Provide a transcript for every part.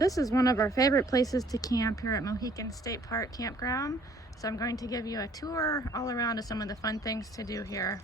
This is one of our favorite places to camp here at Mohican State Park Campground. So I'm going to give you a tour all around of some of the fun things to do here.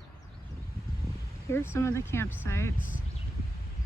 Here's some of the campsites.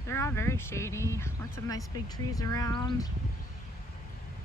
They're all very shady, lots of nice big trees around.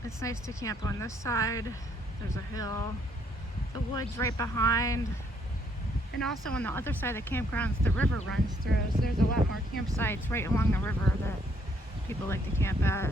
It's nice to camp on this side. There's a hill, the woods right behind. And also on the other side of the campgrounds, the river runs through. So there's a lot more campsites right along the river that people like to camp at.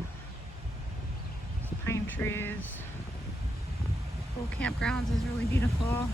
Pine trees. Old campgrounds is really beautiful.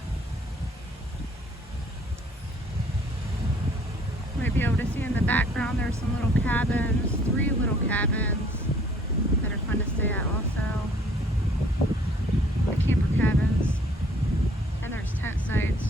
You might be able to see in the background there's some little cabins, 3 little cabins that are fun to stay at also. The camper cabins. And there's tent sites.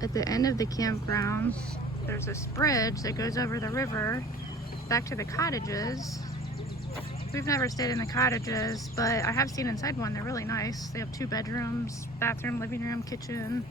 At the end of the campgrounds, there's this bridge that goes over the river back to the cottages. We've never stayed in the cottages, but I have stayed inside one. They're really nice. They have 2 bedrooms, bathroom, living room, kitchen.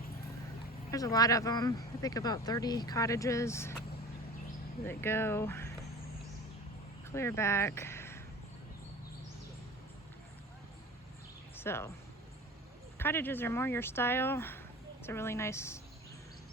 There's a lot of them. I think about 30 cottages that go clear back. So, cottages are more your style. It's a really nice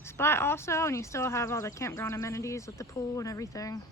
spot also, and you still have all the campground amenities with the pool and everything.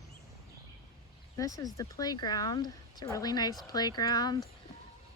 This is the playground. It's a really nice playground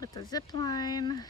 with the zip line.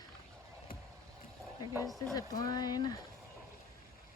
There goes the zip line.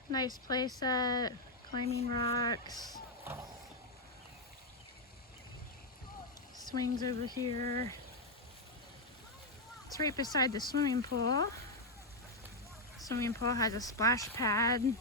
Nice play set, climbing rocks. Swings over here. It's right beside the swimming pool. Swimming pool has a splash pad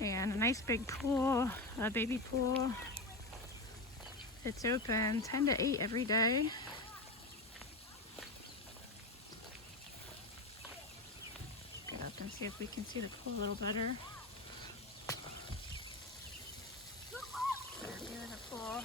and a nice big pool, a baby pool. It's open 10 to 8 every day. Get up and see if we can see the pool a little better. There's the pool.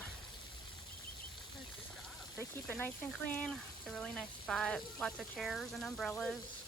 They keep it nice and clean. It's a really nice spot. Lots of chairs and umbrellas.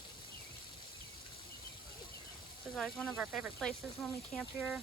This is always one of our favorite places when we camp here.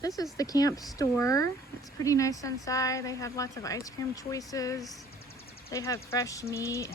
This is the camp store. It's pretty nice inside. They have lots of ice cream choices. They have fresh meat.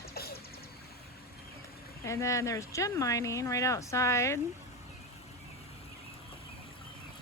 And then there's gem mining right outside.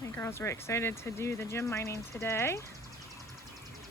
My girls were excited to do the gem mining today.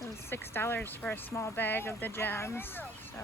It was $6 for a small bag of the gems. So,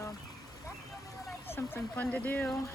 something fun to do.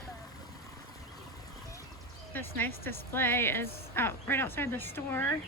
This nice display is out right outside the store.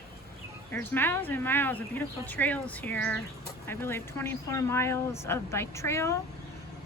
There's miles and miles of beautiful trails here. I believe 24 miles of bike trail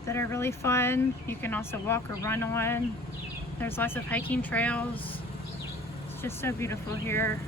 that are really fun. You can also walk or run on. There's lots of hiking trails. It's just so beautiful here.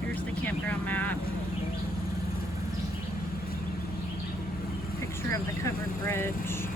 Here's the campground map. Picture of the covered bridge.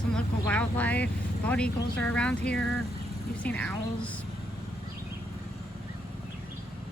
Some local wildlife. Bald eagles are around here. You've seen owls,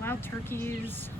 wild turkeys.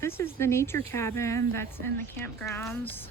This is the nature cabin that's in the campgrounds.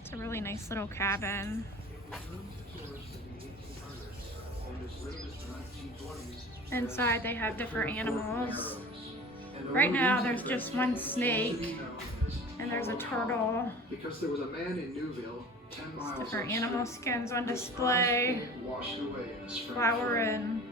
It's a really nice little cabin. Inside they have different animals. Right now there's just one snake and there's a turtle. Because there was a man in Newville 10 miles different animal skins on display, flower and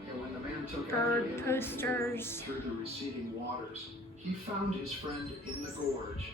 bird posters. Through the receding waters, he found his friend in the gorge,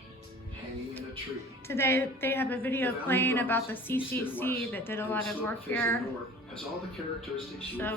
hanging in a tree. Today they have a video playing about the CCC that did a lot of work here. So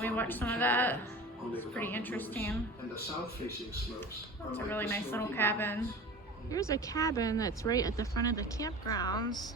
we watched some of that. It's pretty interesting. And the south-facing slopes. It's a really nice little cabin. Here's a cabin that's right at the front of the campgrounds.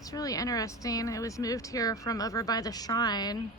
It's really interesting. It was moved here from over by the shrine.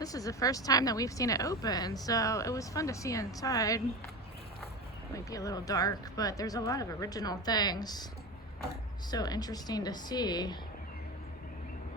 This is the first time that we've seen it open, so it was fun to see inside. Might be a little dark, but there's a lot of original things. So interesting to see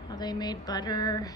how they made butter,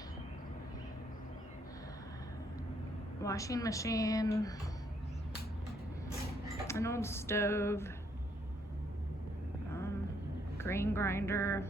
washing machine, an old stove, grain grinder.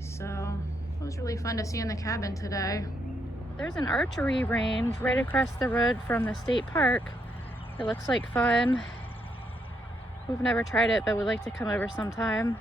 So it was really fun to see in the cabin today. There's an archery range right across the road from the state park. It looks like fun. We've never tried it, but we'd like to come over sometime.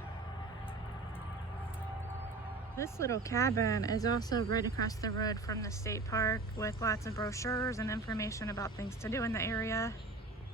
This little cabin is also right across the road from the state park with lots of brochures and information about things to do in the area.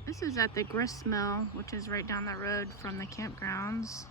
This is at the Grist mill, which is right down the road from the campgrounds.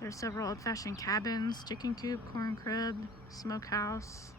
There's several old-fashioned cabins, chicken coop, corn crib, smokehouse,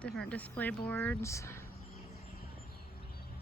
different display boards.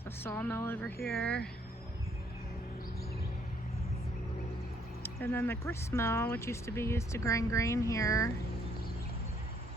There's a sawmill over here. And then the grist mill, which used to be used to grind grain here.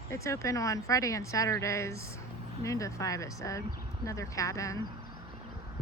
It's open on Friday and Saturdays, noon to 5 it said. Another cabin.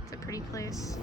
It's a pretty place.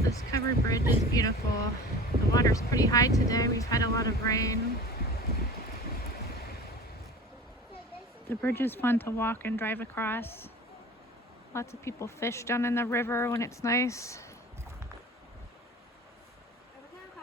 This covered bridge is beautiful. The water's pretty high today. We've had a lot of rain. The bridge is fun to walk and drive across. Lots of people fish down in the river when it's nice.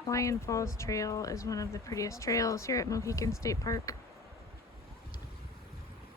Lion Falls Trail is one of the prettiest trails here at Mohican State Park.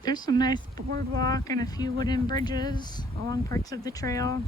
There's some nice boardwalk and a few wooden bridges along parts of the trail.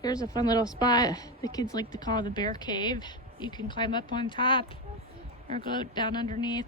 Here's a fun little spot the kids like to call the bear cave. You can climb up on top or go down underneath.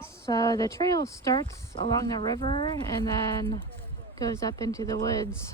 So the trail starts along the river and then goes up into the woods.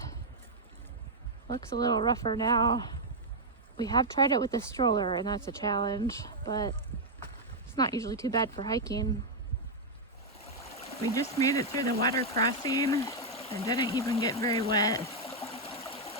Looks a little rougher now. We have tried it with a stroller and that's a challenge, but it's not usually too bad for hiking. We just made it through the water crossing and didn't even get very wet.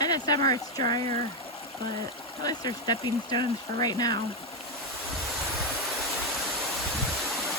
In the summer it's drier, but at least there's stepping stones for right now.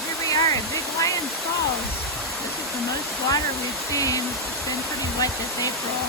Here we are at Big Lion Falls. This is the most water we've seen. It's been pretty wet this April.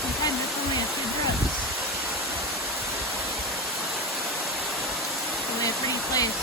Sometimes it's only a few drips. Really a pretty place.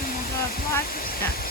And we'll go up lots of steps.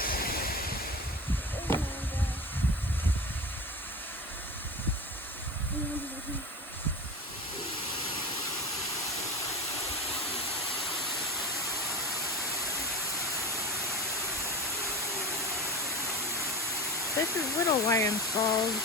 This is Little Lion Falls.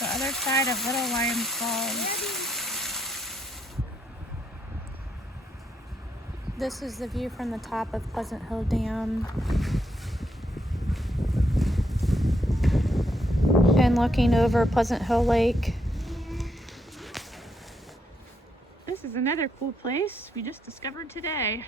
The other side of Little Lion Falls. This is the view from the top of Pleasant Hill Dam. And looking over Pleasant Hill Lake. This is another cool place we just discovered today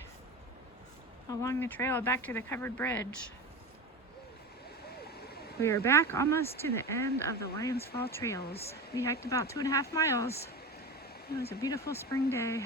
along the trail back to the covered bridge. We are back almost to the end of the Lions Fall trails. We hiked about 2.5 miles. It was a beautiful spring day.